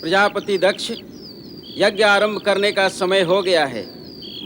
प्रजापति दक्ष, यज्ञ आरंभ करने का समय हो गया है।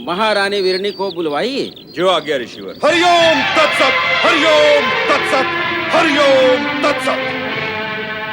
महारानी वीरणी को बुलवाइए। जो आज्ञा ऋषिवर। हरिओम तत्सत, हरिओम तत्सत, हरिओम तत्सत।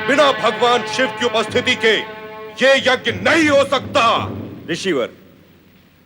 बिना भगवान शिव की उपस्थिति के ये यज्ञ नहीं हो सकता। ऋषिवर,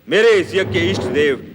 मेरे इस यज्ञ के इष्ट देव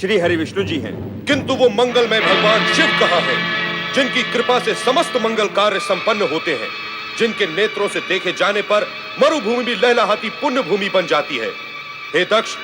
श्री हरि विष्णु जी हैं। किंतु वो मंगलमय भगवान शिव कहाँ है, जिनकी कृपा से समस्त मंगल कार्य संपन्न होते हैं, जिनके नेत्रों से देखे जाने पर मरुभूमि भी लहलहाती पुण्य भूमि बन जाती है। हे दक्ष,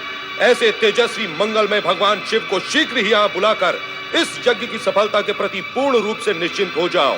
ऐसे तेजस्वी मंगलमय भगवान शिव को शीघ्र ही यहां बुलाकर इस यज्ञ की सफलता के प्रति पूर्ण रूप से निश्चिंत हो जाओ।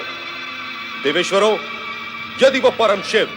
देवेश्वरों, यदि वो परम शिव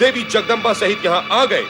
देवी जगदंबा सहित यहां आ गए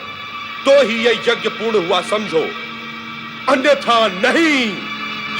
तो ही यह यज्ञ पूर्ण हुआ समझो, अन्यथा नहीं।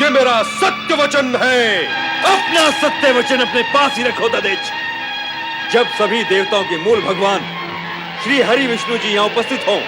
ये मेरा सत्य वचन है। अपना सत्य वचन अपने पास ही रखो ददेच। जब सभी देवताओं के मूल भगवान श्री हरि विष्णु जी यहाँ उपस्थित हों,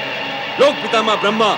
लोक पितामह ब्रह्मा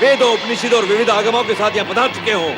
वेदों, उपनिषदों और विविध आगमों के साथ यहाँ पधार चुके हों,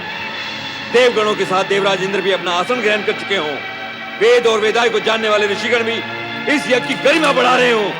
देवगणों के साथ देवराज इंद्र भी अपना आसन ग्रहण कर चुके हों, वेद और वेदाय को जानने वाले ऋषिगण भी इस यज्ञ की गरिमा बढ़ा रहे हों,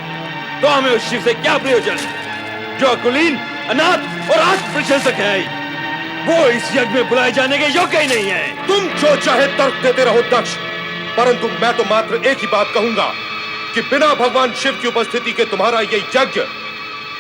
तो हमें उस शिव से क्या प्रयोजन जो अकुलीन, अनाथ और आत्म प्रशंसक है? वो इस यज्ञ में बुलाए जाने के योग्य ही नहीं है। तुम जो चाहे तर्क देते रहो दक्ष, परंतु मैं तो मात्र एक ही बात कहूंगा कि बिना भगवान शिव की उपस्थिति के तुम्हारा ये यज्ञ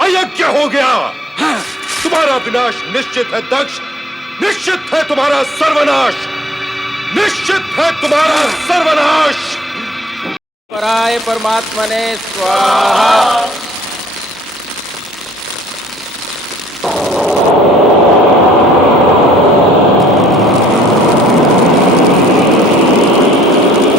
अयज्ञ हो गया। हाँ। तुम्हारा विनाश निश्चित है दक्ष, निश्चित है तुम्हारा सर्वनाश, निश्चित है तुम्हारा सर्वनाश। पराय परमात्मने स्वाहा।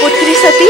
पुत्री सती,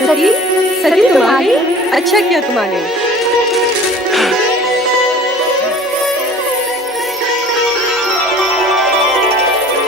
सती, सती तुम आ गई? अच्छा किया तुम आ गई।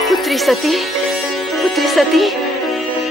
पुत्री सती, पुत्री सती,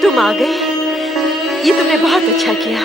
तुम आ गई। ये तुमने बहुत अच्छा किया।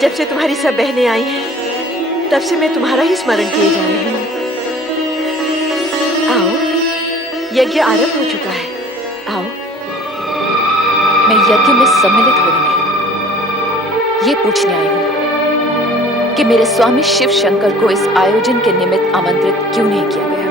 जब से तुम्हारी सब बहनें आई हैं, तब से मैं तुम्हारा ही स्मरण किए जा रही हूँ। आओ, यज्ञ आरंभ हो चुका है। आओ। मैं यज्ञ में सम्मिलित होने नहीं, ये पूछने आई हूँ कि मेरे स्वामी शिव शंकर को इस आयोजन के निमित्त आमंत्रित क्यों नहीं किया गया?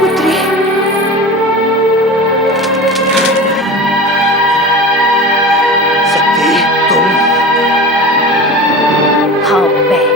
पुत्री, सती, तुम? हाँ, मैं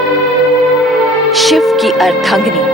शिव की अर्धांगिनी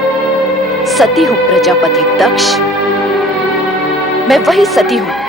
सती हूँ प्रजापति दक्ष। मैं वही सती हूँ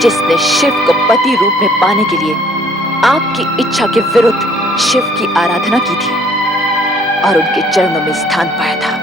जिसने शिव को पति रूप में पाने के लिए आपकी इच्छा के विरुद्ध शिव की आराधना की थी और उनके चरणों में स्थान पाया था।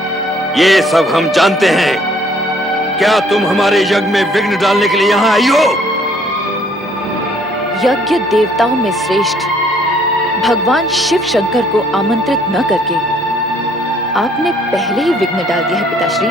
ये सब हम जानते हैं। क्या तुम हमारे यज्ञ में विघ्न डालने के लिए यहाँ आई हो? यज्ञ देवताओं में श्रेष्ठ भगवान शिव शंकर को आमंत्रित न करके आपने पहले ही विघ्न डाल दिया है पिताश्री।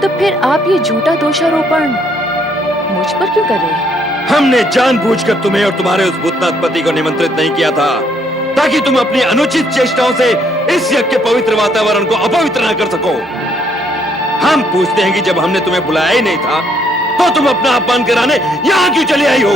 तो फिर आप ये झूठा दोषारोपण मुझ पर क्यों कर रहे हैं? हमने जानबूझकर तुम्हें और तुम्हारे उस भूतनाथ पति को निमंत्रित नहीं किया था ताकि तुम अपनी अनुचित चेष्टाओं से इस यज्ञ के पवित्र वातावरण को अपवित्र न कर सको। हम पूछते हैं कि जब हमने तुम्हें बुलाया ही नहीं था तो तुम अपना अपमान कराने यहाँ क्यों चली आई हो?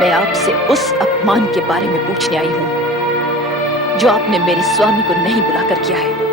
मैं आपसे उस अपमान के बारे में पूछने आई हूँ जो आपने मेरे स्वामी को नहीं बुलाकर किया है।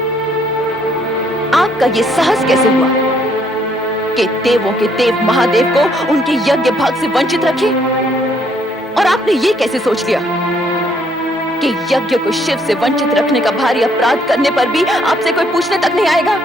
आपका ये साहस कैसे हुआ कि देवों के देव महादेव को उनके यज्ञ भाग से वंचित रखे? और आपने ये कैसे सोच लिया कि यज्ञ को शिव से वंचित रखने का भारी अपराध करने पर भी आपसे कोई पूछने तक नहीं आएगा?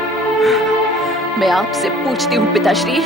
मैं आपसे पूछती हूँ पिताश्री,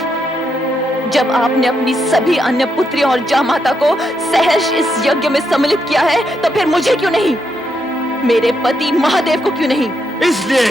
जब आपने अपनी सभी अन्य पुत्रियों और जामाता को सहर्ष इस यज्ञ में सम्मिलित किया है, तो फिर मुझे क्यों नहीं? मेरे पति महादेव को क्यों नहीं? इसलिए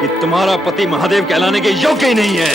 कि तुम्हारा पति महादेव कहलाने के योग्य ही नहीं है।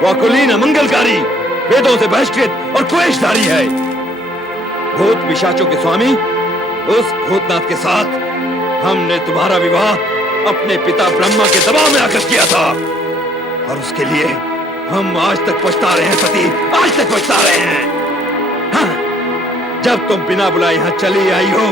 वो अकुलीन, अमंगलकारी, वेदों से बहिष्कृत और क्लेशधारी है। भूत पिशाचों के स्वामी उस भूतनाथ के साथ हमने तुम्हारा विवाह अपने पिता ब्रह्मा के दबाव में आकर किया था और उसके लिए हम आज तक पछता रहे हैं सती, आज तक पछता रहे हैं। हाँ, जब तुम बिना बुलाए यहां चली आई हो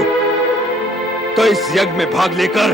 तो इस यज्ञ में भाग लेकर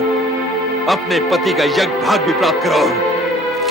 अपने पति का यज्ञ भाग भी प्राप्त करो।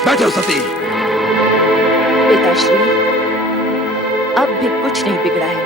बैठो सती। पिताश्री, अब भी कुछ नहीं बिगड़ा है।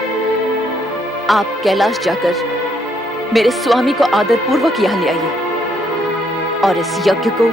आप कैलाश जाकर मेरे स्वामी को आदर पूर्वक यहाँ ले आइए और इस यज्ञ को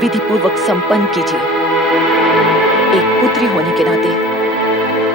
विधि पूर्वक संपन्न कीजिए। एक पुत्री होने के नाते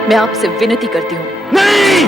मैं आपसे विनती करती हूँ। नहीं,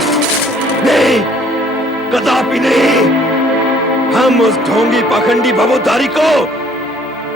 नहीं, कदापि नहीं। हम उस ढोंगी पाखंडी भवोद्धारी को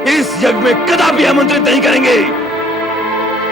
इस यज्ञ में कदापि आमंत्रित नहीं करेंगे।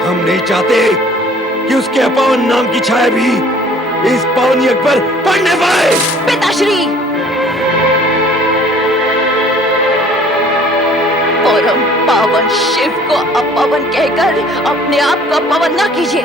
हम नहीं चाहते कि उसके अपावन नाम की छाया भी इस पावन यज्ञ पर पड़ने पाए। पिताश्री, परम पावन शिव को अपवन कहकर अपने आप को अपवन ना कीजिए।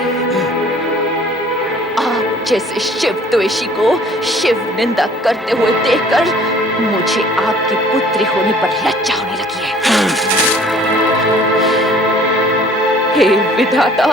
आप जैसे शिव द्वेषी को शिव निंदा करते हुए देखकर मुझे आपकी पुत्री होने पर लज्जा होने लगी है। हे विधाता,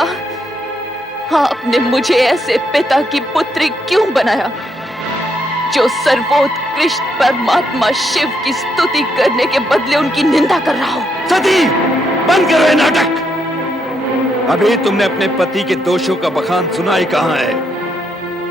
आपने मुझे ऐसे पिता की पुत्री क्यों बनाया जो सर्वोत्कृष्ट परमात्मा शिव की स्तुति करने के बदले उनकी निंदा कर रहा हो। सती, बंद करो ये नाटक। अभी तुमने अपने पति के दोषों का बखान सुना ही कहां है।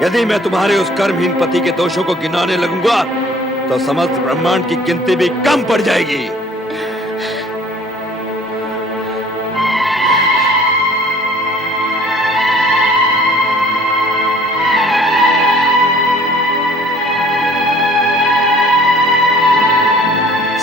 यदि मैं तुम्हारे उस कर्महीन पति के दोषों को गिनाने लगूंगा तो समस्त ब्रह्मांड की गिनती भी कम पड़ जाएगी।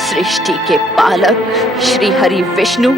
सृष्टि के पालक श्री हरि विष्णु,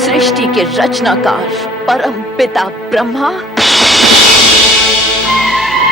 सृष्टि के रचनाकार परम पिता ब्रह्मा,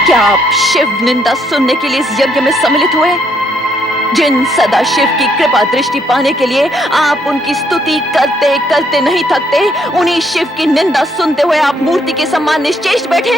क्या आप शिव निंदा सुनने के लिए इस यज्ञ में सम्मिलित हुए? जिन सदा शिव की कृपा दृष्टि पाने के लिए आप उनकी स्तुति करते करते नहीं थकते, उन्हीं शिव की निंदा सुनते हुए आप मूर्ति के समान निश्चेष्ट बैठे?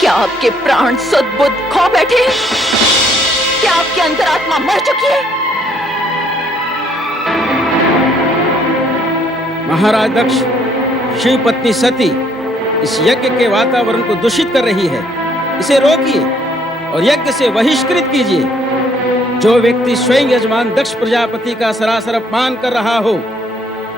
क्या आपके प्राण सद्बुद्ध खो बैठे? क्या आपकी अंतरात्मा मर चुकी है? महाराज दक्ष, शिव पत्नी सती इस यज्ञ के वातावरण को दूषित कर रही है। इसे रोकिए और यज्ञ से बहिष्कृत कीजिए। जो व्यक्ति स्वयं यजमान दक्ष प्रजापति का सरासर अपमान कर रहा हो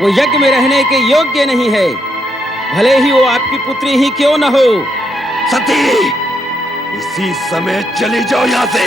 वो यज्ञ में रहने के योग्य नहीं है, भले ही वो आपकी पुत्री ही क्यों न हो। सती, इसी समय चली जाओ यहाँ से।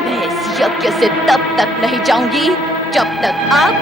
मैं इस यज्ञ से तब तक नहीं जाऊंगी जब तक आप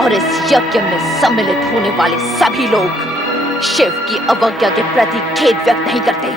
और इस यज्ञ में सम्मिलित होने वाले सभी लोग शिव की अवज्ञा के प्रति खेद व्यक्त नहीं करते।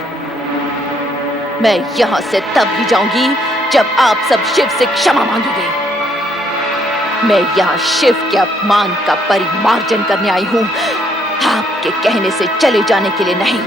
मैं यहाँ से तब ही जाऊंगी जब आप सब शिव से क्षमा मांगेंगे। मैं यहाँ शिव के अपमान का परिमार्जन करने आई हूँ, आपके कहने से चले जाने के लिए नहीं।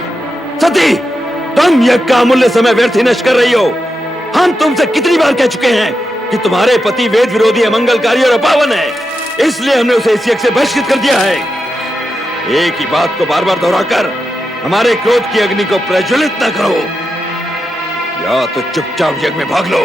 सती, तुम यज्ञ का अमूल्य समय व्यर्थ ही नष्ट कर रही हो। हम तुमसे कितनी बार कह चुके हैं कि तुम्हारे पति वेद विरोधी, अमंगलकारी और अपावन है, इसलिए हमने उसे इस यज्ञ से बहिष्कृत कर दिया है। एक ही बात को बार बार दोहराकर हमारे क्रोध की अग्नि को प्रज्वलित न करो। या तो चुपचाप यज्ञ में भाग लो,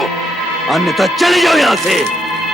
अन्यथा चले जाओ यहाँ से,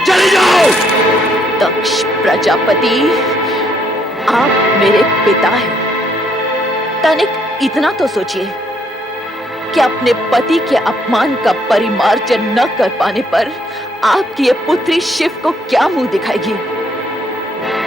चले जाओ। दक्ष प्रजापति, आप मेरे पिता हैं। तनिक इतना तो सोचिए कि अपने पति के अपमान का परिमार्जन न कर पाने पर आपकी ये पुत्री शिव को क्या मुंह दिखाएगी?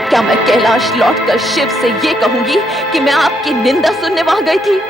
क्या मैं कैलाश लौटकर शिव से ये कहूंगी कि मैं आपकी निंदा सुनने वहां गई थी?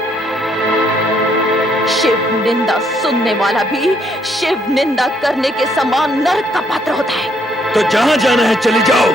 शिव निंदा सुनने वाला भी शिव निंदा करने के समान नरक का पात्र होता है। तो जहां जाना है चली जाओ,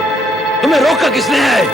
तुम्हें रोका किसने है?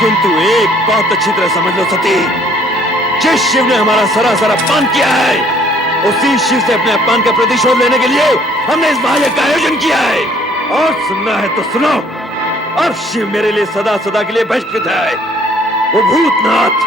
किंतु एक बात अच्छी तरह समझ लो सती, जिस शिव ने हमारा सरासर अपमान किया है, उसी शिव से अपने अपमान का प्रतिशोध लेने के लिए हमने इस महायज्ञ का आयोजन किया है। और सुनना है तो सुनो, अब शिव मेरे लिए सदा सदा के लिए बहिष्कृत है। वो भूतनाथ,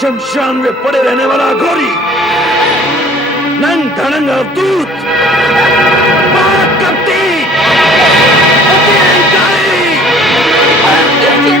शमशान में पड़े रहने वाला अघोरी, नंग धड़ंग अवधूत,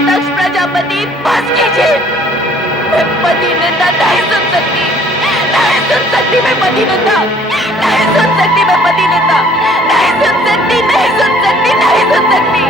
दक्ष प्रजापति, बस कीजिए। मैं पति निंदा नहीं सुन सकती, नहीं सुन सकती। मैं पति निंदा नहीं सुन सकती, मैं पति निंदा नहीं सुन सकती, नहीं सुन सकती, नहीं सुन सकती।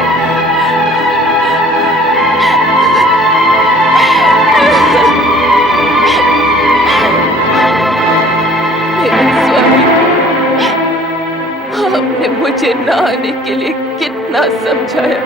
समझाया,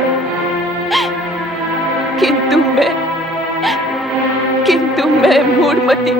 किंतु मैं मूढ़मती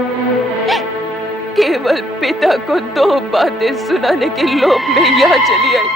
केवल पिता को 2 बातें सुनाने के लोभ में यहाँ चली आई।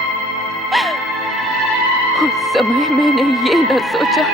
उस समय मैंने ये न सोचा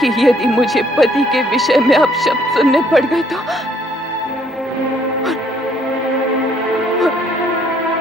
कि यदि मुझे पति के विषय में अब शब्द सुनने पड़ गए तो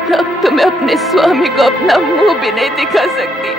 अब तो मैं अपने स्वामी को अपना मुंह भी नहीं दिखा सकती।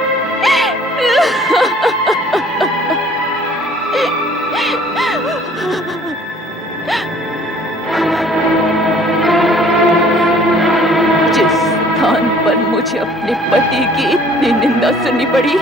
जिस स्थान पर मुझे अपने पति की इतनी निंदा सुननी पड़ी,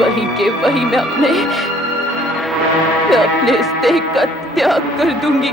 वहीं के वहीं मैं अपने इस देह का त्याग कर दूंगी।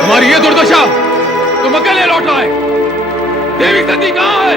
तुम्हारी ये दुर्दशा, तुम अकेले लौट आए। देवी सती कहाँ है?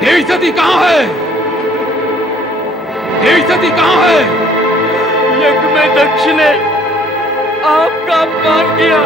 देवी सती कहाँ है? देवी सती कहाँ है? यज्ञ में दक्ष ने आपका अपमान किया,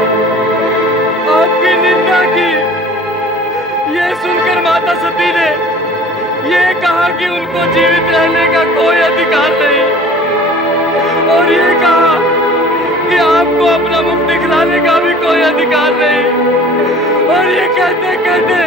आपकी निंदा की। ये सुनकर माता सती ने ये कहा कि उनको जीवित रहने का कोई अधिकार नहीं, और ये कहा कि आपको अपना मुख दिखलाने का भी कोई अधिकार नहीं। और ये कहते कहते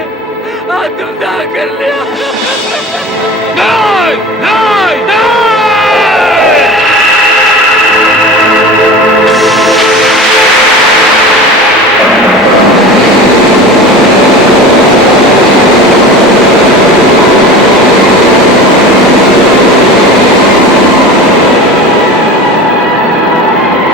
आत्मदाह कर लिया। नहीं, नहीं, नहीं!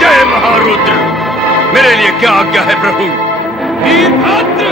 जय महारुद्र, मेरे लिए क्या आज्ञा है प्रभु? वीरभद्र,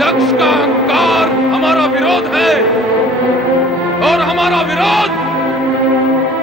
दक्ष का अहंकार हमारा विरोध है, और हमारा विरोध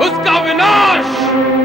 उसका विनाश।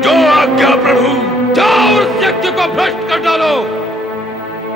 जो आज्ञा प्रभु। जाओ उस यज्ञ को भ्रष्ट कर डालो,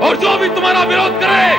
और जो भी तुम्हारा विरोध करे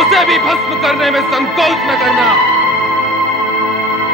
उसे भी भस्म करने में संकोच न करना।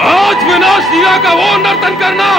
आज विनाश लीला का वो नर्तन करना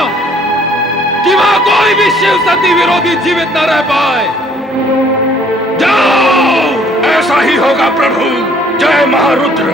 कि वहां कोई भी शिव सती विरोधी जीवित न रह पाए। जाओ! ऐसा ही होगा प्रभु। जय महारुद्र।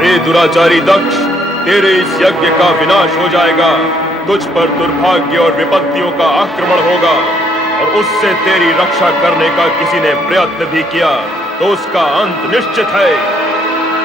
रे दुराचारी दक्ष, तेरे इस यज्ञ का विनाश हो जाएगा। तुझ पर दुर्भाग्य और विपत्तियों का आक्रमण होगा, और उससे तेरी रक्षा करने का किसी ने प्रयत्न भी किया तो उसका अंत निश्चित है।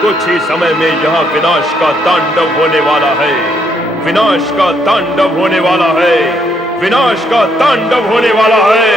कुछ ही समय में यहाँ विनाश का तांडव होने वाला है। विनाश का तांडव होने वाला है। विनाश का तांडव होने वाला है।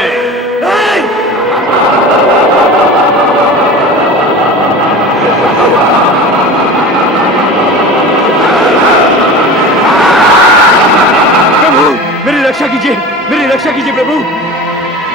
मेरी रक्षा कीजिए, मेरी रक्षा कीजिए प्रभु।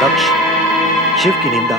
दक्ष, शिव की निंदा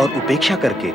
और उपेक्षा करके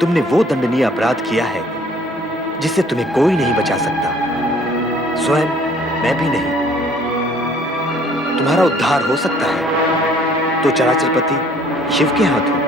तुमने वो दंडनीय अपराध किया है जिससे तुम्हें कोई नहीं बचा सकता, स्वयं मैं भी नहीं। तुम्हारा उद्धार हो सकता है तो चराचरपति शिव के हाथों।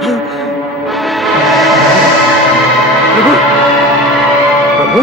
प्रभु, प्रभु।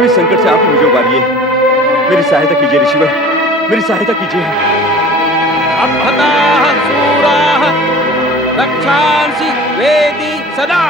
अब इस संकट से आप ही मुझे उबारिए। मेरी सहायता कीजिए ऋषिवर, मेरी सहायता कीजिए। अपहताः शूराः रक्षांसि वेदी सदा।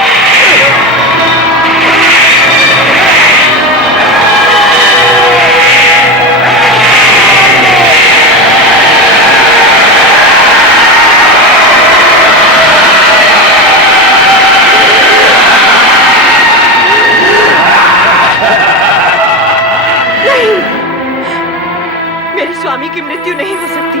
स्वामी की मृत्यु नहीं हो सकती।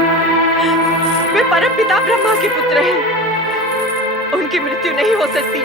वे परम पिता ब्रह्मा के पुत्र हैं। उनकी मृत्यु नहीं हो सकती।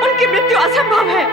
उनकी मृत्यु असंभव है।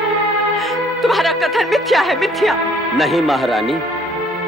तुम्हारा कथन मिथ्या है, मिथ्या। नहीं महारानी,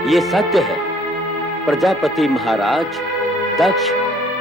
ये सत्य है, प्रजापति महाराज दक्ष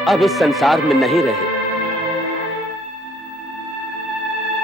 अब इस संसार में नहीं रहे।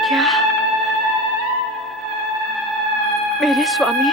क्या मेरे स्वामी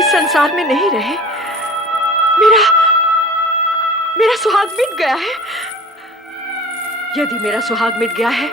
इस संसार में नहीं रहे? मेरा सुहाग मिट गया है। यदि मेरा सुहाग मिट गया है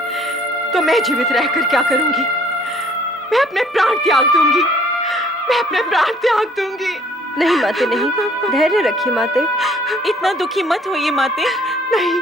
तो मैं जीवित रहकर क्या करूंगी? मैं अपने प्राण त्याग दूंगी। मैं अपने प्राण त्याग दूंगी। नहीं माते, नहीं, धैर्य रखिए माते। इतना दुखी मत होइए माते। नहीं,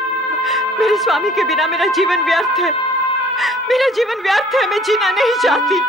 मेरे स्वामी के बिना मेरा जीवन व्यर्थ है। मेरा जीवन व्यर्थ है। मैं जीना नहीं चाहती।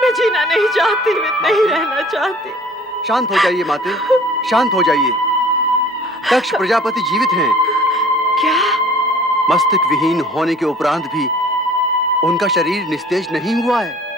मैं जीना नहीं चाहती। मैं नहीं रहना चाहती। शांत हो जाइए माते, शांत हो जाइए। दक्ष प्रजापति जीवित हैं। क्या? मस्तक विहीन होने के उपरांत भी उनका शरीर निस्तेज नहीं हुआ है।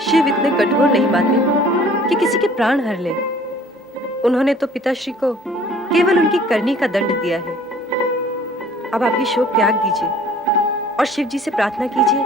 शिव इतने कठोर नहीं माते कि किसी के प्राण हर ले। उन्होंने तो पिताश्री को केवल उनकी करनी का दंड दिया है। अब आप ये शोक त्याग दीजिए और शिव जी से प्रार्थना कीजिए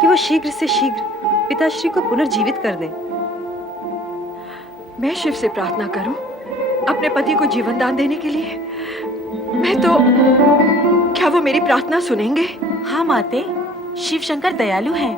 कि वो शीघ्र से शीघ्र पिताश्री को पुनर्जीवित कर दें। मैं शिव से प्रार्थना करूं अपने पति को जीवन दान देने के लिए? मैं तो, क्या वो मेरी प्रार्थना सुनेंगे? हाँ माते, शिव शंकर दयालु हैं।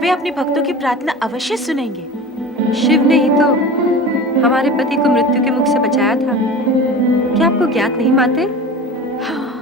वे अपने भक्तों की प्रार्थना अवश्य सुनेंगे। शिव ने ही तो हमारे पति को मृत्यु के मुख से बचाया था। क्या आपको ज्ञात नहीं माते? हाँ,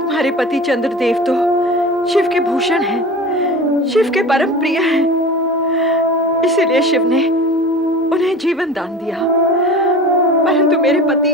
तुम्हारे पति चंद्रदेव तो शिव के भूषण हैं, शिव के परम प्रिय हैं। इसीलिए शिव ने उन्हें जीवन दान दिया। परंतु मेरे पति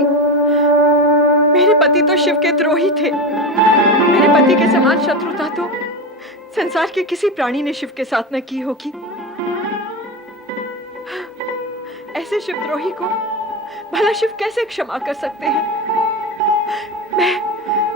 तो शिव के द्रोही थे। मेरे पति के समान शत्रुता तो संसार के किसी प्राणी ने शिव के साथ न की होगी। ऐसे शिवद्रोही को भला शिव कैसे क्षमा कर सकते हैं?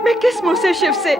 मैं किस मुंह से शिव से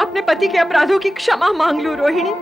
अपने पति के अपराधों की क्षमा मांग लूं रोहिणी?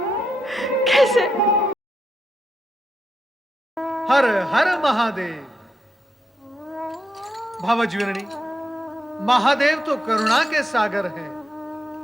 कैसे? हर हर महादेव। भावज्वीरणी, महादेव तो करुणा के सागर हैं।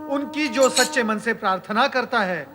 उनकी जो सच्चे मन से प्रार्थना करता है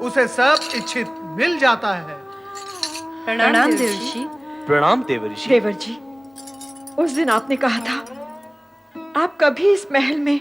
उसे सब इच्छित मिल जाता है। प्रणाम देवर्षि। प्रणाम देवर्षि। देवर जी, उस दिन आपने कहा था आप कभी इस महल में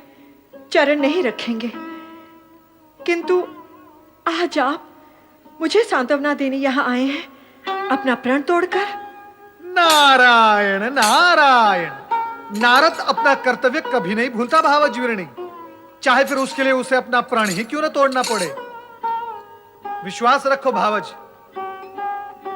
चरण नहीं रखेंगे, किंतु आज आप मुझे सांत्वना देने यहाँ आए हैं अपना प्रण तोड़कर। नारायण नारायण। नारद अपना कर्तव्य कभी नहीं भूलता भावज्वीरणी, चाहे फिर उसके लिए उसे अपना प्राण ही क्यों न तोड़ना पड़े। विश्वास रखो भावज,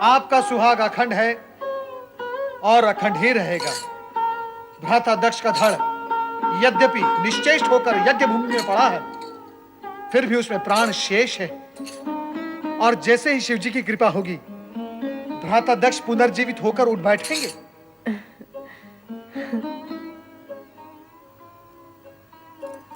आपका सुहाग अखंड है और अखंड ही रहेगा। भ्राता दक्ष का धड़ यद्यपि निश्चेष्ट होकर यज्ञ भूमि में पड़ा है, फिर भी उसमें प्राण शेष है। और जैसे ही शिव जी की कृपा होगी, भ्राता दक्ष पुनर्जीवित होकर उठ बैठेंगे।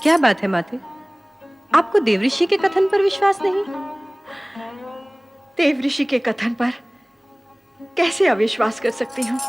क्या बात है माते, आपको देवऋषि के कथन पर विश्वास नहीं? देवऋषि के कथन पर कैसे अविश्वास कर सकती हूँ?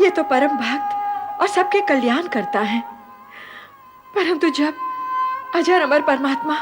ये तो परम भक्त और सबके कल्याण करता है। परंतु जब अजर अमर परमात्मा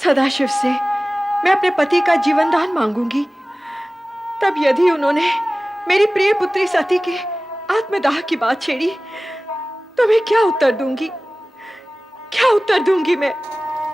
सदाशिव से मैं अपने पति का जीवन दान मांगूंगी, तब यदि उन्होंने मेरी प्रिय पुत्री सती के आत्मदाह की बात छेड़ी, तो मैं क्या उत्तर दूंगी? क्या उत्तर दूंगी मैं?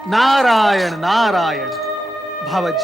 नारायण नारायण। भावज,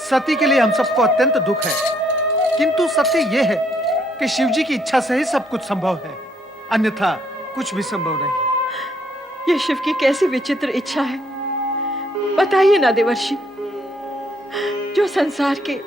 सती के लिए हम सबको अत्यंत दुख है, किंतु सत्य यह है कि शिव जी की इच्छा से ही सब कुछ संभव है, अन्यथा कुछ भी संभव नहीं। यह शिव की कैसी विचित्र इच्छा है, बताइए ना देवर्षि। जो संसार के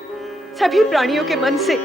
सभी प्राणियों के मन से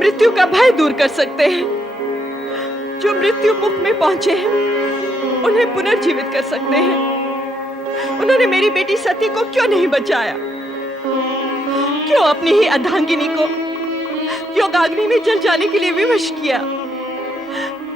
मृत्यु का भय दूर कर सकते हैं, जो मृत्यु मुख में पहुंचे हैं उन्हें पुनर्जीवित कर सकते हैं। उन्होंने मेरी बेटी सती को क्यों नहीं बचाया? क्यों अपनी ही अर्धांगिनी को योगाग्नि में जल जाने के लिए विवश किया?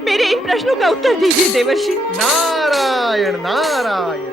मेरे इन प्रश्नों का उत्तर दीजिए देवर्षि। नारायण नारायण।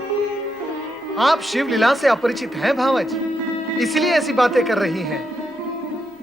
आप शिव लीला से अपरिचित हैं भावज, इसलिए ऐसी बातें कर रही हैं।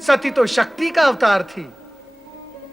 सती तो शक्ति का अवतार थी,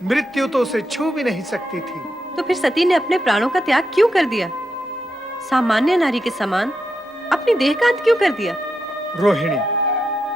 मृत्यु तो उसे छू भी नहीं सकती थी। तो फिर सती ने अपने प्राणों का त्याग क्यों कर दिया? सामान्य नारी के समान अपनी देह का अंत क्यों कर दिया? रोहिणी,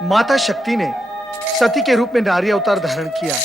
माता शक्ति ने सती के रूप में नारी अवतार धारण किया,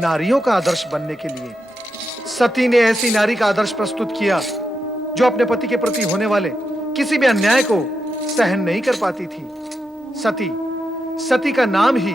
नारियों का आदर्श बनने के लिए। सती ने ऐसी नारी का आदर्श प्रस्तुत किया जो अपने पति के प्रति होने वाले किसी भी अन्याय को सहन नहीं कर पाती थी। सती का नाम ही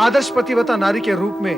आदर्श पतिव्रता नारी के रूप में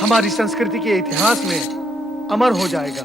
हमारी संस्कृति के इतिहास में अमर हो जाएगा।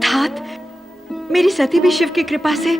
तात, मेरी सती भी शिव की कृपा से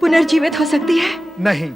पुनर्जीवित हो सकती है? नहीं,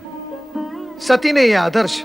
सती ने यह आदर्श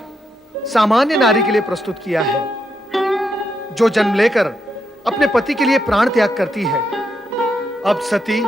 सामान्य नारी के लिए प्रस्तुत किया है, जो जन्म लेकर अपने पति के लिए प्राण त्याग करती है। अब सती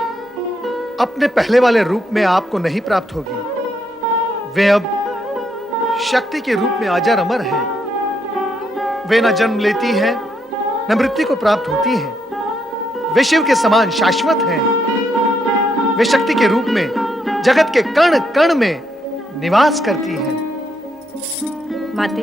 अपने पहले वाले रूप में आपको नहीं प्राप्त होगी। वे अब शक्ति के रूप में अजर अमर है। वे न जन्म लेती है न मृत्यु को प्राप्त होती है। वे शिव के समान शाश्वत हैं। वे शक्ति के रूप में जगत के कण कण में निवास करती हैं। माते,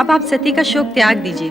अब आप सती का शोक त्याग दीजिए।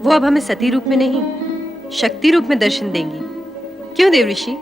वो अब हमें सती रूप में नहीं, शक्ति रूप में दर्शन देंगी। क्यों देवऋषि?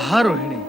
हाँ रोहिणी,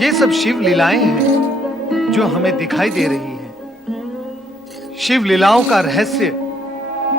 ये सब शिव लीलाएं हैं जो हमें दिखाई दे रही हैं। शिव लीलाओं का रहस्य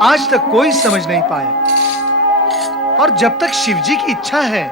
आज तक कोई समझ नहीं पाया, और जब तक शिव जी की इच्छा है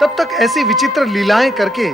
तब तक ऐसी विचित्र लीलाएं करके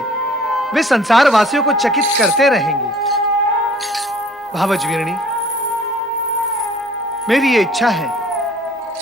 वे संसार वासियों को चकित करते रहेंगे। भावजवीरणी, मेरी ये इच्छा है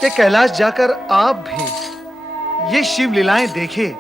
कि कैलाश जाकर आप भी ये शिव लीलाएं देखें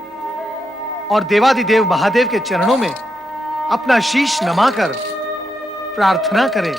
और देवादिदेव महादेव के चरणों में अपना शीश नमाकर प्रार्थना करें।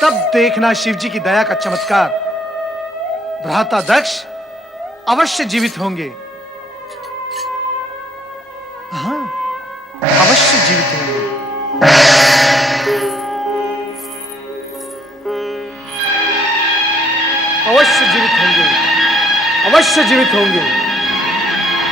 तब देखना शिव जी की दया का चमत्कार। भ्राता दक्ष अवश्य जीवित होंगे। हाँ, अवश्य जीवित होंगे। अवश्य जीवित होंगे। अवश्य जीवित होंगे।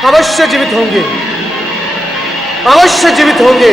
अवश्य जीवित होंगे। अवश्य जीवित होंगे।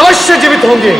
अवश्य जीवित होंगे।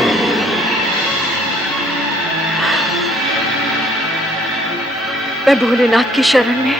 मैं भोलेनाथ की शरण में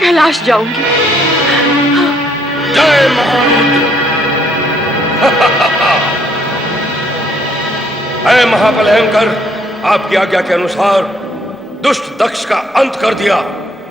कैलाश जाऊंगी। जय महारुद्र। है महाबलयंकर, आपकी आज्ञा के अनुसार दुष्ट दक्ष का अंत कर दिया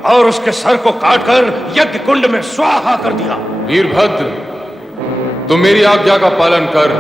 और उसके सर को काटकर यज्ञ कुंड में स्वाहा कर दिया। वीरभद्र, तुम मेरी आज्ञा का पालन कर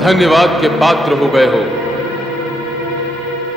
धन्यवाद के पात्र हो गए हो।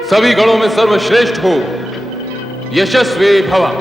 सभी गणों में सर्वश्रेष्ठ हो, यशस्वी भवा।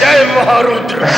जय महारुद्र।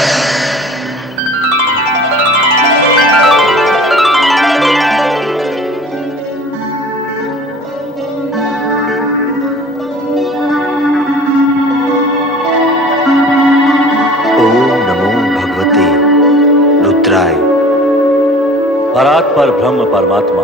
परात्पर ब्रह्म परमात्मा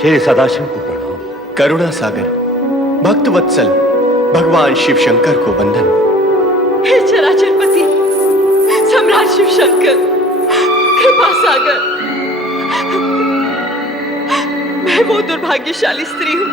श्री सदाशिव को प्रणाम। करुणा सागर भक्त वत्सल भगवान शिव शंकर को वंदन। हे चराचरपति सम्राट शिव शंकर, कृपा सागर, मैं वो दुर्भाग्यशाली स्त्री हूँ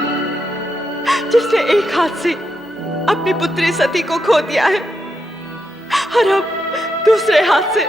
जिसने एक हाथ से अपनी पुत्री सती को खो दिया है और अब दूसरे हाथ से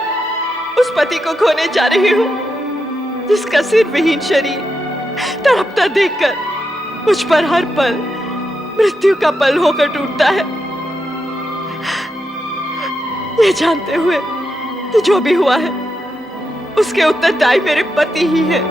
उस पति को खोने जा रही हूँ जिसका सिर विहीन शरीर तड़पता देखकर मुझ पर हर पल मृत्यु का पल होकर टूटता है। ये जानते हुए कि जो भी हुआ है उसके उत्तरदायी मेरे पति ही है।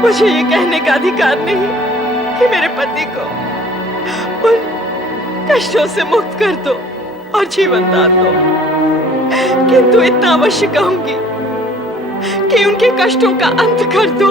मुझे ये कहने का अधिकार नहीं कि मेरे पति को उन कष्टों से मुक्त कर दो और जीवन दान दो, किंतु इतना अवश्य कहूंगी कि उनके कष्टों का अंत कर दो।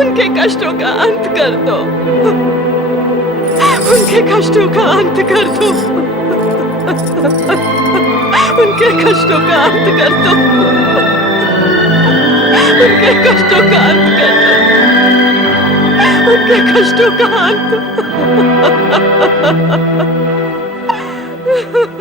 उनके कष्टों का अंत कर दो। उनके कष्टों का अंत कर दो। उनके कष्टों का अंत कर दो। उनके कष्टों का अंत कर दो। उनके कष्टों का अंत।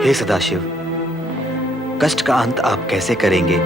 हे सदाशिव, कष्ट का अंत आप कैसे करेंगे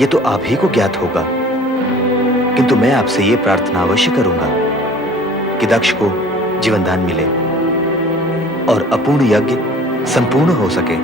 ये तो आप ही को ज्ञात होगा, किंतु मैं आपसे ये प्रार्थना अवश्य करूंगा कि दक्ष को जीवन दान मिले और अपूर्ण यज्ञ संपूर्ण हो सके।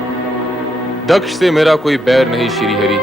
दक्ष से मेरा कोई बैर नहीं श्रीहरि।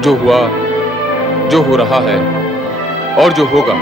जो हुआ, जो हो रहा है और जो होगा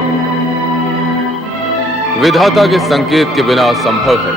विधाता के संकेत के बिना असंभव है।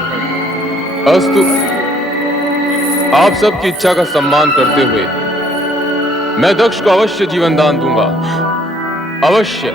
अस्तु, आप सबकी इच्छा का सम्मान करते हुए मैं दक्ष को अवश्य जीवन दान दूंगा, अवश्य।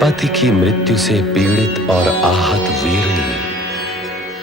पति की मृत्यु से पीड़ित और आहत वीरणी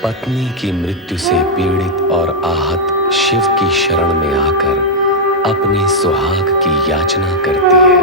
पत्नी की मृत्यु से पीड़ित और आहत शिव की शरण में आकर अपने सुहाग की याचना करती है।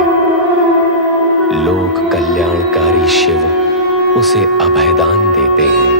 लोक कल्याणकारी शिव उसे अभयदान देते हैं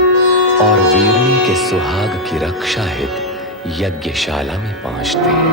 और वीरणी के सुहाग की रक्षा हेतु यज्ञशाला में पहुंचते हैं।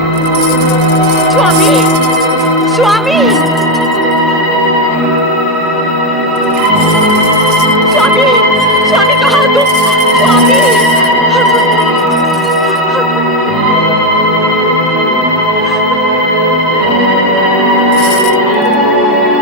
स्वामी, स्वामी, स्वामी, स्वामी कहाँ तुम? स्वामी,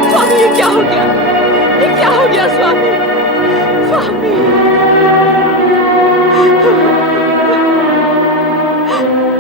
स्वामी ये क्या हो गया? ये क्या हो गया स्वामी? स्वामी,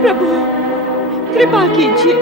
प्रभु कृपा कीजिए,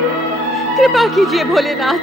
कृपा कीजिए भोलेनाथ,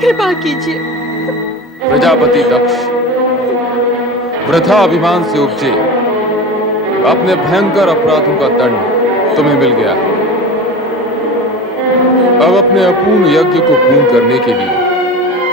कृपा कीजिए। प्रजापति दक्ष वृथा अभिमान से उपजे अपने भयंकर अपराधों का दंड तुम्हें मिल गया है। अब अपने अपूर्ण यज्ञ को पूर्ण करने के लिए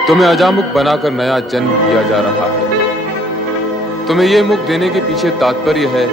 तुम्हें अजामुख बनाकर नया जन्म दिया जा रहा है। तुम्हें यह मुख देने के पीछे तात्पर्य है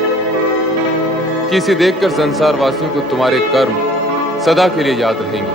कि इसे देखकर संसार वासियों को तुम्हारे कर्म सदा के लिए याद रहेंगे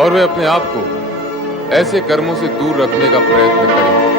और वे अपने आप को ऐसे कर्मों से दूर रखने का प्रयत्न करेंगे।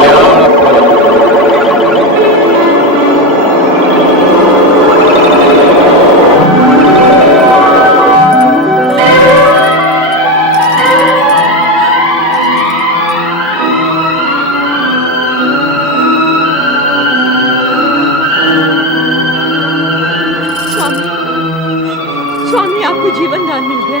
स्वामी आपको जीवन दान मिल गया,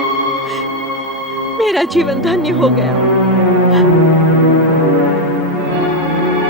मेरा जीवन धन्य हो गया।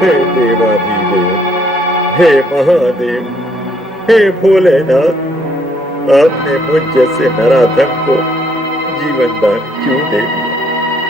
हे देवाधिदेव, हे महादेव, हे भोलेनाथ, आपने मुझ जैसे नराधम को जीवन दान क्यों दे दिया?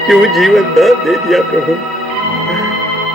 क्यों जीवन दान दे दिया प्रभु?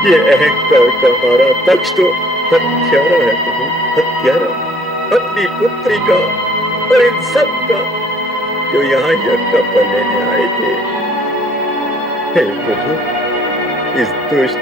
ये अहंकार का मारा दक्ष तो हत्यारा है प्रभु, हत्यारा। अपनी पुत्री का और इन सब का जो यहाँ यज्ञ पर लेने आए थे। हे प्रभु, इस दुष्ट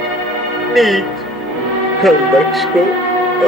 नीच खल दक्ष को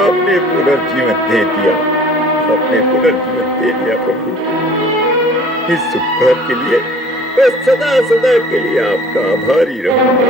आपने पुनर्जीवन दे दिया, आपने पुनर्जीवन दे दिया प्रभु। इस उपकार के लिए मैं सदा सदा के लिए आपका आभारी रहूंगा,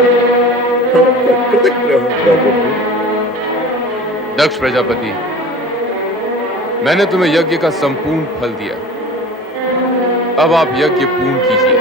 आपका कृतज्ञ रहूंगा प्रभु। दक्ष प्रजापति, मैंने तुम्हें यज्ञ का संपूर्ण फल दिया, अब आप यज्ञ पूर्ण कीजिए।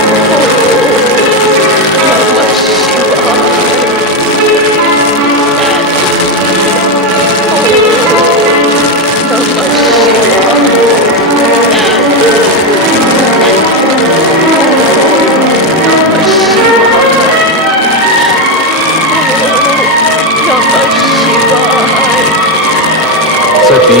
सती,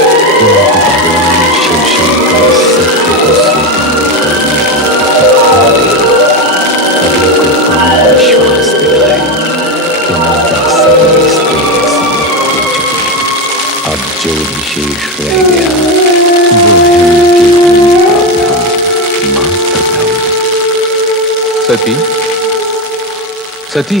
सती,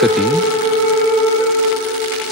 सती,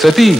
सती,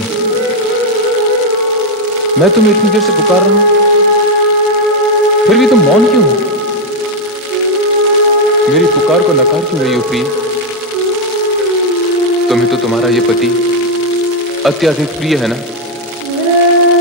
मैं तुम्हें इतनी देर से पुकार रहा हूं, फिर भी तुम मौन क्यों हो? मेरी पुकार को नकार क्यों रही हो प्रिय? तुम्हें तो तुम्हारा ये पति अत्यधिक प्रिय है ना?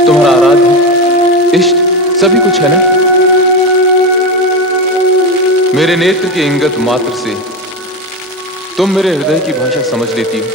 तुम्हारा आराध्य इष्ट सभी कुछ है ना? मेरे नेत्र के इंगत मात्र से तुम मेरे हृदय की भाषा समझ लेती हो,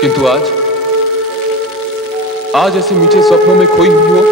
किंतु आज ऐसे मीठे स्वप्नों में खोई हुई हो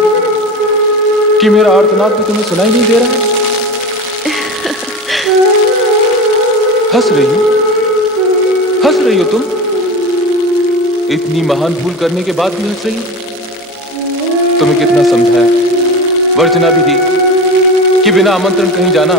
कि मेरा आर्तनाद भी तुम्हें सुनाई नहीं दे रहा है। हंस रही हो तुम? इतनी महान भूल करने के बाद भी हंस रही हो? तुम्हें कितना समझाया, वर्जना भी दी कि बिना आमंत्रण कहीं जाना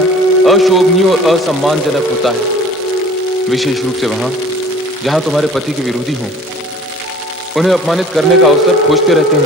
अशोभनीय और असम्मानजनक होता है, विशेष रूप से वहां जहां तुम्हारे पति के विरोधी हों, उन्हें अपमानित करने का अवसर खोजते रहते हो।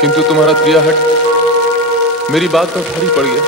किंतु तुम्हारा क्रियाहट मेरी बात पर भारी पड़ गया।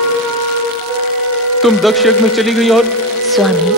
तुम दक्ष यज्ञ में चली गई और स्वामी,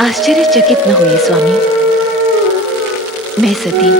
आश्चर्यचकित न होइए स्वामी। मैं सती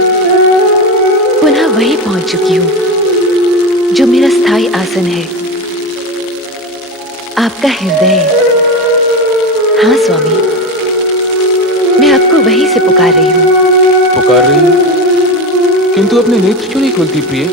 पुनः वही पहुंच चुकी हूं जो मेरा स्थायी आसन है, आपका हृदय। हाँ स्वामी, मैं आपको वहीं से पुकार रही हूं। पुकार रही हूं, किंतु अपने नेत्र क्यों नहीं खोलती प्रिय?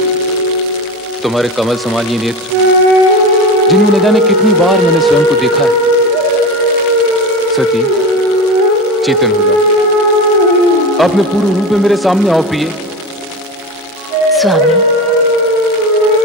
तुम्हारे कमल समान ये नेत्र, जिनमें न जाने कितनी बार मैंने स्वयं को देखा है। सती, चेतन हो जाओ, अपने पूर्ण रूप में मेरे सामने आओ प्रिय। स्वामी,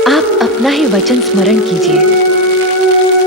आप अपना ही वचन स्मरण कीजिए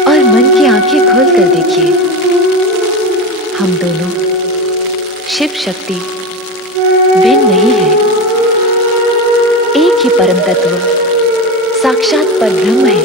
और मन की आंखें खोल कर देखिए। हम दोनों शिव शक्ति भिन्न नहीं है, एक ही परम तत्व साक्षात परब्रह्म है,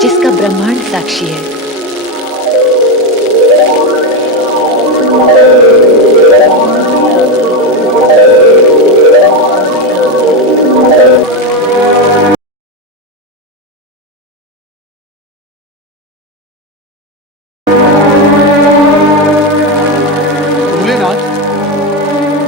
जिसका ब्रह्मांड साक्षी है।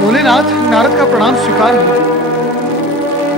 भोलेनाथ, नारद का प्रणाम स्वीकार हो।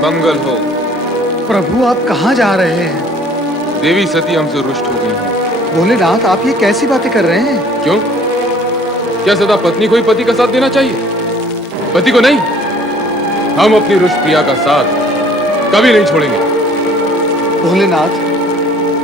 मंगल हो। प्रभु, आप कहाँ जा रहे हैं? देवी सती हमसे रुष्ट हो गई है। भोलेनाथ, आप ये कैसी बातें कर रहे हैं? क्यों? क्या सदा पत्नी को ही पति का साथ देना चाहिए, पति को नहीं? हम अपनी रुष्ट प्रिया का साथ कभी नहीं छोड़ेंगे। भोलेनाथ,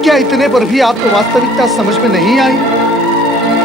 क्या इतने पर भी आपको वास्तविकता समझ में नहीं आई?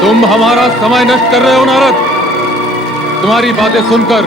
तुम हमारा समय नष्ट कर रहे हो नारद। तुम्हारी बातें सुनकर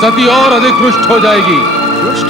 सती और अधिक रुष्ट हो जाएगी। रुष्ट?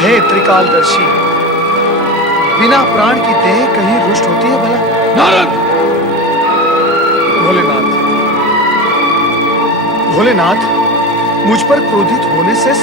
हे त्रिकालदर्शी, बिना प्राण की देह कहीं रुष्ट होती है भला? नारद! भोलेनाथ, मुझ पर क्रोधित होने से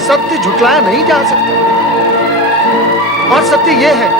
सत्य झुटलाया नहीं जा सकता। और सत्य यह है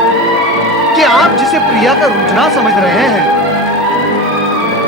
कि आप जिसे प्रिया का रूठना समझ रहे हैं,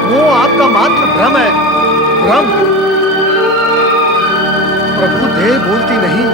वो आपका मात्र भ्रम है। भ्रम। प्रभु देह बोलती नहीं,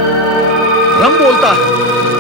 भ्रम बोलता है।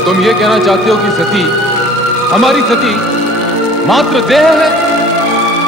तुम ये कहना चाहते हो कि सती, हमारी सती मात्र देह है?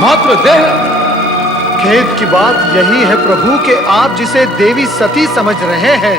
मात्र देह? खेद की बात यही है प्रभु कि आप जिसे देवी सती समझ रहे हैं,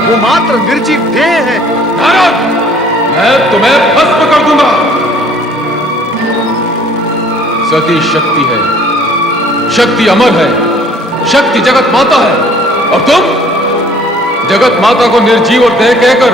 वो मात्र निर्जीव देह है। नारद, मैं तुम्हें भस्म कर दूंगा। सती शक्ति है, शक्ति अमर है, शक्ति जगत माता है, और तुम जगत माता को निर्जीव और देह कहकर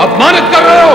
अपमानित कर रहे हो।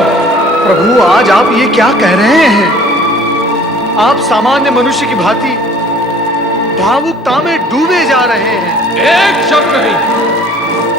प्रभु, आज आप ये क्या कह रहे हैं? आप सामान्य मनुष्य की भांति भावुकता में डूबे जा रहे हैं। एक शब्द नहीं,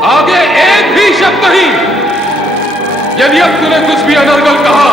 आगे एक भी शब्द नहीं। यदि अब तूने कुछ भी अनर्गल कहा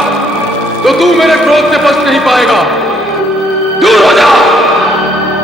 तो तू मेरे क्रोध से बच नहीं पाएगा। दूर हो जा,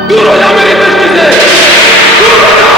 दूर हो जा मेरी दृष्टि से, दूर हो जा।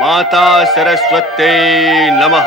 माता सरस्वती नमः।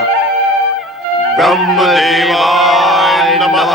ब्रह्मदेवाय नमः।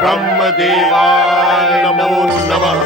ब्रह्मदेवाय नमो नमः।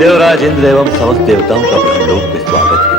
देवराज इंद्र एवं समस्त देवताओं का ब्रह्मलोक में स्वागत है।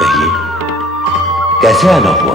कहिए, कैसे आना हुआ?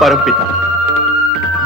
परमपिता,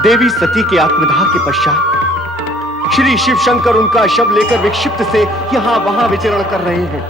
देवी सती के आत्मदाह के पश्चात श्री शिव शंकर उनका शव लेकर विक्षिप्त से यहाँ वहां विचरण कर रहे हैं।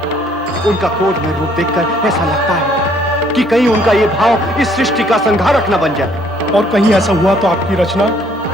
उनका क्रोध में रूप देखकर ऐसा लगता है कि कहीं उनका ये भाव इस सृष्टि का संहारक न बन जाए। और कहीं ऐसा हुआ तो आपकी रचना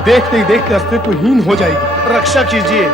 देखते ही देखते अस्तित्वहीन हो जाएगी। रक्षा कीजिए,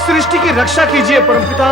सृष्टि की रक्षा कीजिए परमपिता,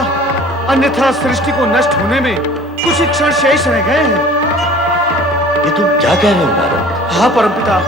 अन्यथा सृष्टि को नष्ट होने में कुछ क्षण शेष रह गए हैं। ये तुम क्या कह रहे हो नारद? हाँ परमपिता,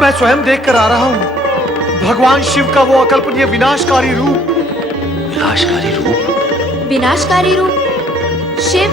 मैं स्वयं देख कर आ रहा हूँ भगवान शिव का वो अकल्पनीय विनाशकारी रूप। विनाशकारी रूप? विनाशकारी रूप? शिव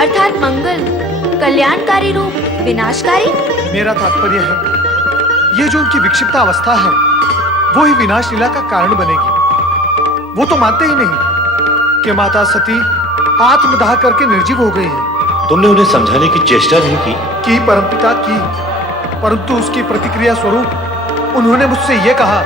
अर्थात मंगल, कल्याणकारी रूप विनाशकारी? मेरा तात्पर्य है ये जो उनकी विक्षिप्ता अवस्था है वो ही विनाश लीला का कारण बनेगी। वो तो मानते ही नहीं कि माता सती आत्मदाह करके निर्जीव हो गई है। तुमने उन्हें समझाने की चेष्टा नहीं की? परमपिता की, परंतु उसकी प्रतिक्रिया स्वरूप उन्होंने मुझसे यह कहा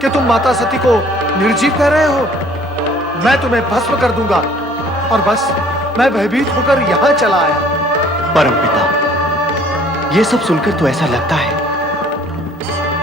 कि तुम माता सती को निर्जीव कह रहे हो, मैं तुम्हें भस्म कर दूंगा। और बस मैं भयभीत होकर यहाँ चला आया। परमपिता, ये सब सुनकर तो ऐसा लगता है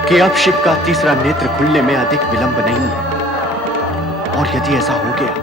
कि अब शिव का तीसरा नेत्र खुलने में अधिक विलंब नहीं है। और यदि ऐसा हो गया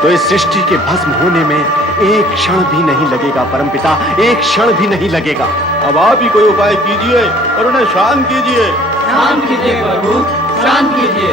तो इस सृष्टि के भस्म होने में एक क्षण भी नहीं लगेगा परमपिता, एक क्षण भी नहीं लगेगा। अब आप ही कोई उपाय कीजिए और उन्हें शांत कीजिए। शांत कीजिए प्रभु, शांत कीजिए,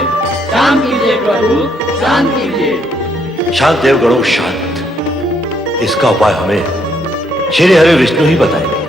शांत कीजिए प्रभु, शांत कीजिए। शांत देवगणों, शांत। इसका उपाय हमें श्री हरि विष्णु ही बताएंगे।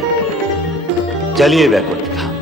चलिए वैकुंठ धाम।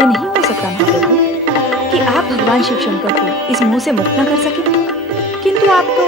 ये नहीं हो सकता महाप्रभु कि आप भगवान शिव शंकर को इस मुंह से मुक्त न कर सके, किंतु आप तो।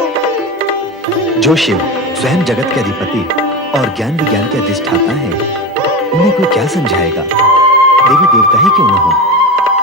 जो शिव स्वयं जगत के अधिपति और ज्ञान विज्ञान के अधिष्ठाता है, उन्हें कोई क्या समझाएगा? देवी देवता ही क्यों न हो,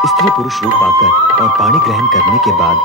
स्त्री पुरुष रूप पाकर और पाणी ग्रहण करने के बाद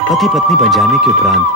पति पत्नी बन जाने के उपरांत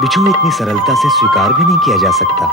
बिछोह इतनी सरलता से स्वीकार भी नहीं किया जा सकता।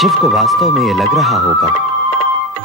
शिव को वास्तव में यह लग रहा होगा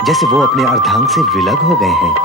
जैसे वो अपने अर्धांग से विलग हो गए हैं।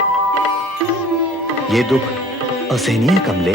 ये दुख असहनीय कमले।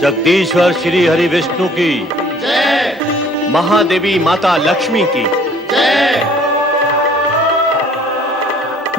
जगदीश्वर श्री हरि विष्णु की जय। महादेवी माता लक्ष्मी की जय।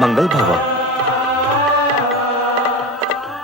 मंगल भवा।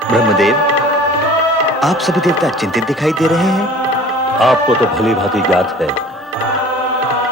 ब्रह्मदेव, आप सभी देवता चिंतित दिखाई दे रहे हैं। आपको तो भली भांति ज्ञात है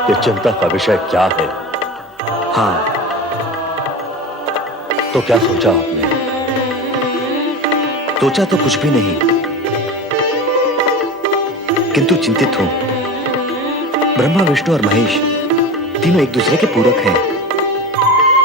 कि चिंता का विषय क्या है। हाँ, तो क्या सोचा आपने? सोचा तो कुछ भी नहीं, किंतु चिंतित हूं। ब्रह्मा, विष्णु और महेश तीनों एक दूसरे के पूरक हैं,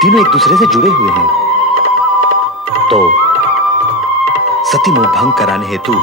तीनों एक दूसरे से जुड़े हुए हैं। तो सती मोह भंग कराने हेतु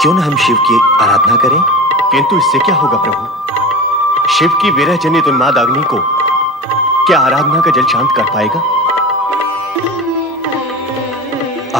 क्यों न हम शिव की आराधना करें? किंतु इससे क्या होगा प्रभु? शिव की विरह जनित उन्माद अग्नि को क्या आराधना का जल शांत कर पाएगा?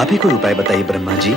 आप ही कोई उपाय बताइए ब्रह्मा जी।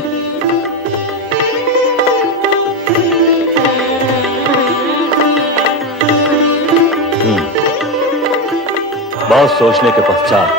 बहुत सोचने के पश्चात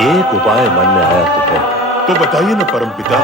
एक उपाय मन में आया तुम्हें। तो बताइए न परमपिता,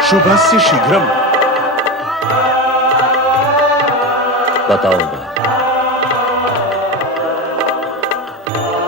शुभस्य शीघ्रम। बताऊंगा,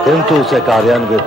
किंतु उसे कार्यान्वित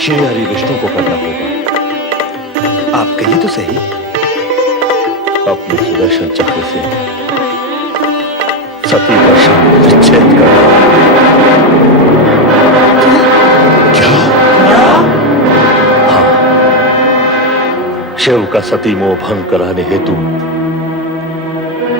श्री हरि विष्णु को करना होगा। आप कहिए तो सही। अपने सुदर्शन चक्र से सती का शव विच्छेद करना। क्या? हाँ, शिव का सती मोह भंग कराने हेतु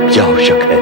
क्या आवश्यक है?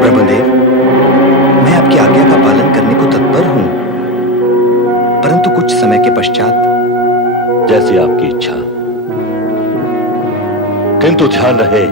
ब्रह्मदेव, मैं आपकी आज्ञा का पालन करने को तत्पर हूं, परंतु कुछ समय के पश्चात। जैसी आपकी इच्छा, किंतु ध्यान रहे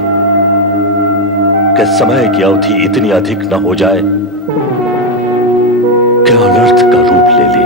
कि समय की अवधि इतनी अधिक न हो जाए कि अनर्थ का रूप ले ले।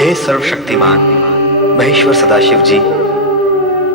हे सर्वशक्तिमान महेश्वर सदाशिव जी,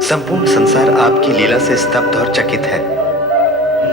संपूर्ण संसार आपकी लीला से स्तब्ध और चकित है।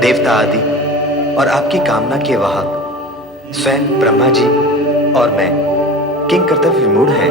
देवता आदि और आपकी कामना के वाहक स्वयं ब्रह्मा जी और मैं किंग कर्तव्य विमूढ़ हैं।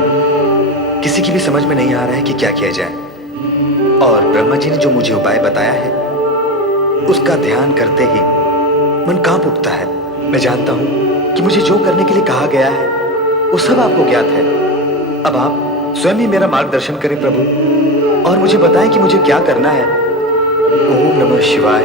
किसी की भी समझ में नहीं आ रहा है कि क्या किया जाए। और ब्रह्मा जी ने जो मुझे उपाय बताया है उसका ध्यान करते ही मन कांप उठता है। मैं जानता हूं कि मुझे जो करने के लिए कहा गया है वो सब आपको ज्ञात है। अब आप स्वयं ही मेरा मार्गदर्शन करें प्रभु, और मुझे बताएं कि मुझे क्या करना है। ओम नमः शिवाय,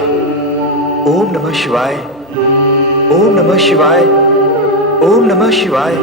ओम नमः शिवाय, ओम नमः शिवाय, ओम नमः शिवाय।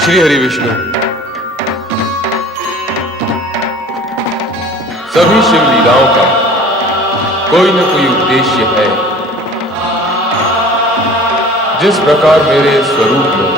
श्री हरि विष्णु, सभी शिव लीलाओं का कोई न कोई उद्देश्य है। जिस प्रकार मेरे स्वरूप में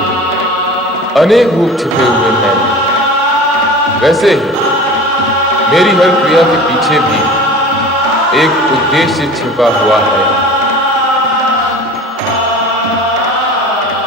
अनेक रूप छिपे हुए हैं, वैसे ही मेरी हर क्रिया के पीछे भी एक उद्देश्य छिपा हुआ है।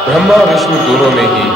ब्रह्मा विष्णु दोनों में ही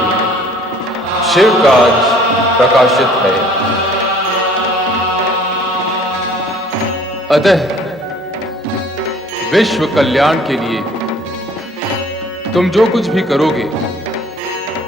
शिव का अंश प्रकाशित है। अतः विश्व कल्याण के लिए तुम जो कुछ भी करोगे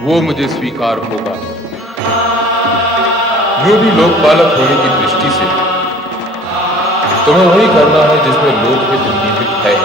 वो मुझे स्वीकार होगा। यूं भी लोकपालक होने की दृष्टि से तुम्हें वही करना है जिसमें लोकहित निहित है।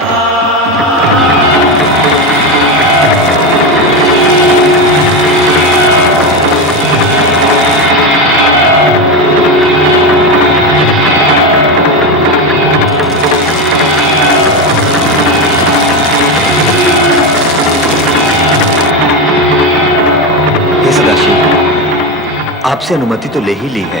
आपसे अनुमति तो ले ही ली है,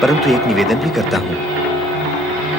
परंतु एक निवेदन भी करता हूं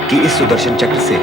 कि इस सुदर्शन चक्र से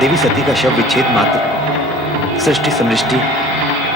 देवी सती का शव विच्छेद मात्र सृष्टि समृष्टि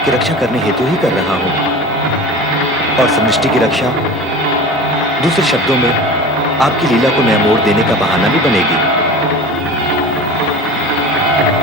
की रक्षा करने हेतु ही कर रहा हूं। और समृष्टि की रक्षा दूसरे शब्दों में आपकी लीला को नया मोड़ देने का बहाना भी बनेगी।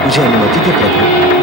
मुझे अनुमति दे प्रभु।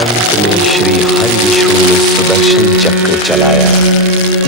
अंत में श्री हरि विष्णु ने सुदर्शन चक्र चलाया,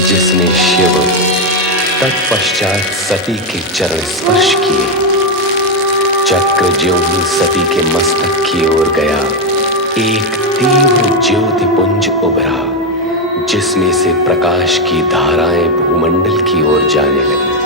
जिसने शिव तत्पश्चात सती के चरण स्पर्श किए। चक्र ज्यों ही सती के मस्तक की ओर गया, एक तीव्र ज्योति पुंज उभरा, जिसमें से प्रकाश की धाराएं भूमंडल की ओर जाने लगी।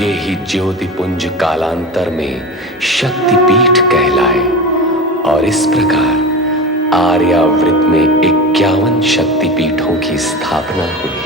ये ही ज्योति पुंज कालांतर में शक्तिपीठ कहलाए और इस प्रकार आर्यावृत में 51 शक्तिपीठों की स्थापना हुई।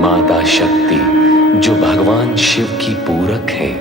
माता शक्ति, जो भगवान शिव की पूरक है,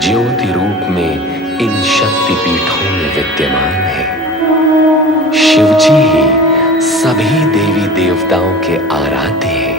ज्योति रूप में इन शक्तिपीठों में विद्यमान है। शिवजी ही सभी देवी देवताओं के आराध्य हैं।